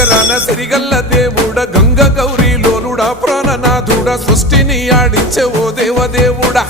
నగరాన సిరిగల్ల దేవుడ గంగ గౌరీ లోలుడా ప్రాణనాథుడ సృష్టిని ఆడించే ఓ దేవదేవుడా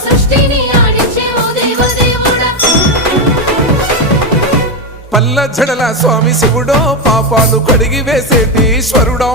పల్ల జడల స్వామి శివుడో పాపాలు కడిగి వేసేటి ఈశ్వరుడో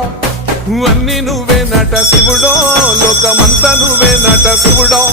అన్ని నువ్వే నట శివుడో లోకమంతా నువ్వే నట శివుడో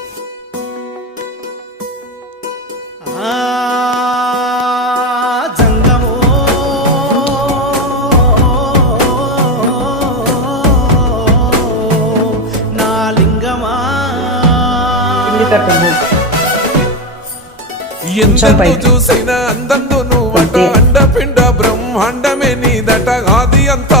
ఎందను చూసిన అందందు నువ్వట అండపిండ బ్రహ్మాండమే నీదట ఆది అంతా